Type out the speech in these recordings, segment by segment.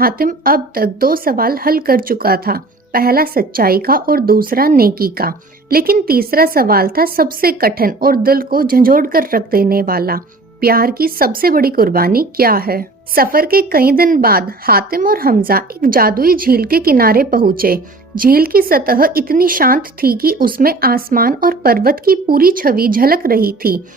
हातिम अब तक 2 सवाल हल कर चुका था, पहला सच्चाई का और दूसरा नेकी का। लेकिन तीसरा सवाल था सबसे कठिन और दिल को झंझोड़ कर रख देने वाला, प्यार की सबसे बड़ी कुर्बानी क्या है। सफर के कई दिन बाद हातिम और हमजा एक जादुई झील के किनारे पहुंचे। झील की सतह इतनी शांत थी कि उसमें आसमान और पर्वत की पूरी छवि झलक रही थी,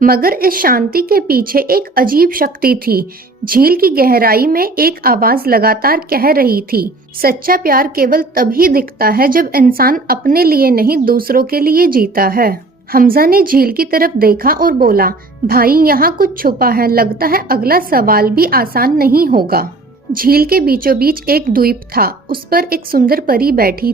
मगर इस शांति के पीछे एक अजीब शक्ति थी। झील की गहराई में एक आवाज लगातार कह रही थी, सच्चा प्यार केवल तभी दिखता है जब इंसान अपने लिए नहीं दूसरों के लिए जीता है। हमजा ने झील की तरफ देखा और बोला, भाई यहाँ कुछ छुपा है, लगता है अगला सवाल भी आसान नहीं होगा। झील के बीचों बीच एक द्वीप था, उस पर एक सुंदर परी बैठी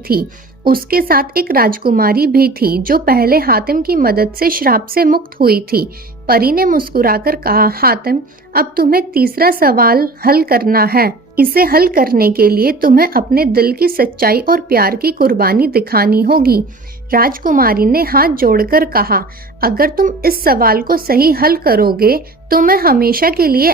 थी। उसके साथ एक राजकुमारी भी थी जो पहले हातिम की मदद से श्राप से मुक्त हुई थी। परी ने मुस्कुराकर कहा, हातिम अब तुम्हें तीसरा सवाल हल करना है। इसे हल करने के लिए तुम्हें अपने दिल की सच्चाई और प्यार की कुर्बानी दिखानी होगी। राजकुमारी ने हाथ जोड़कर कहा, अगर तुम इस सवाल को सही हल करोगे तो मैं हमेशा के लिए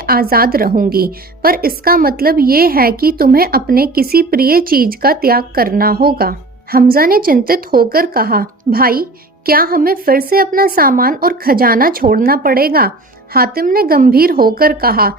आजाद रहूंगी, पर इसका मतलब ये है कि तुम्हें अपने किसी प्रिय चीज का त्याग करना होगा। हमजा ने चिंतित होकर कहा, भाई क्या हमें फिर से अपना सामान और खजाना छोड़ना पड़ेगा? हातिम ने गंभीर होकर कहा,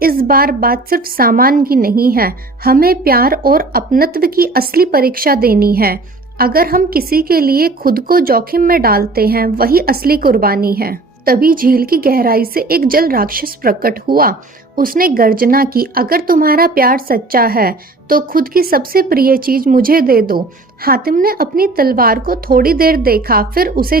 इस बार बात सिर्फ सामान की नहीं है, हमें प्यार और अपनत्व की असली परीक्षा देनी है। अगर हम किसी के लिए खुद को जोखिम में डालते हैं, वही असली कुर्बानी है। तभी झील की गहराई से एक जल राक्षस प्रकट हुआ। उसने गर्जना की, अगर तुम्हारा प्यार सच्चा है तो खुद की सबसे प्रिय चीज मुझे दे दो। हातिम ने अपनी तलवार को थोड़ी देर देखा, फिर उसे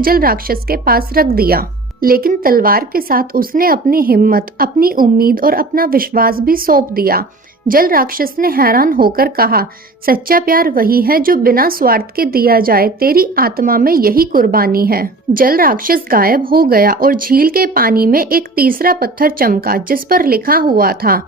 जल राक्षस के पास रख दिया। लेकिन तलवार के साथ उसने अपनी हिम्मत, अपनी उम्मीद और अपना विश्वास भी सौंप दिया। जल राक्षस ने हैरान होकर कहा, सच्चा प्यार वही है जो बिना स्वार्थ के दिया जाए, तेरी आत्मा में यही कुर्बानी है। जल राक्षस गायब हो गया और झील के पानी में एक तीसरा पत्थर चमका, जिस पर लिखा हुआ था,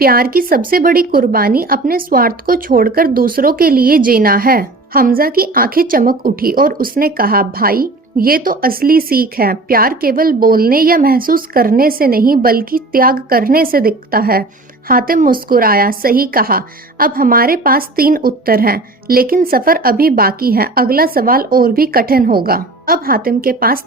प्यार की सबसे बड़ी कुर्बानी अपने स्वार्थ को छोड़कर दूसरों के लिए जीना है। हमजा की आंखें चमक उठी और उसने कहा, भाई ये तो असली सीख है। प्यार केवल बोलने या महसूस करने से नहीं, बल्कि त्याग करने से दिखता है। हातिम मुस्कुराया, सही कहा। अब हमारे पास 3 उत्तर हैं, लेकिन सफर अभी बाकी है। अगला सवाल और भी कठिन होगा। अब हातिम के पास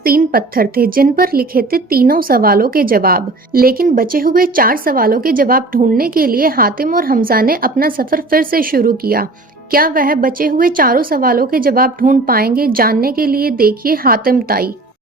3 पत्थर थे जिन पर लिखे थे तीनों सवालों के जवाब। लेकिन बचे हुए 4 सवालों के जवाब ढूंढने के लिए हातिम और हमजा ने अपना सफर फिर से शुरू किया। क्या वह बचे हुए चारों सवालों के जवाब ढूंढ पाएंगे? जानने के लिए देखिए हातिम ताई।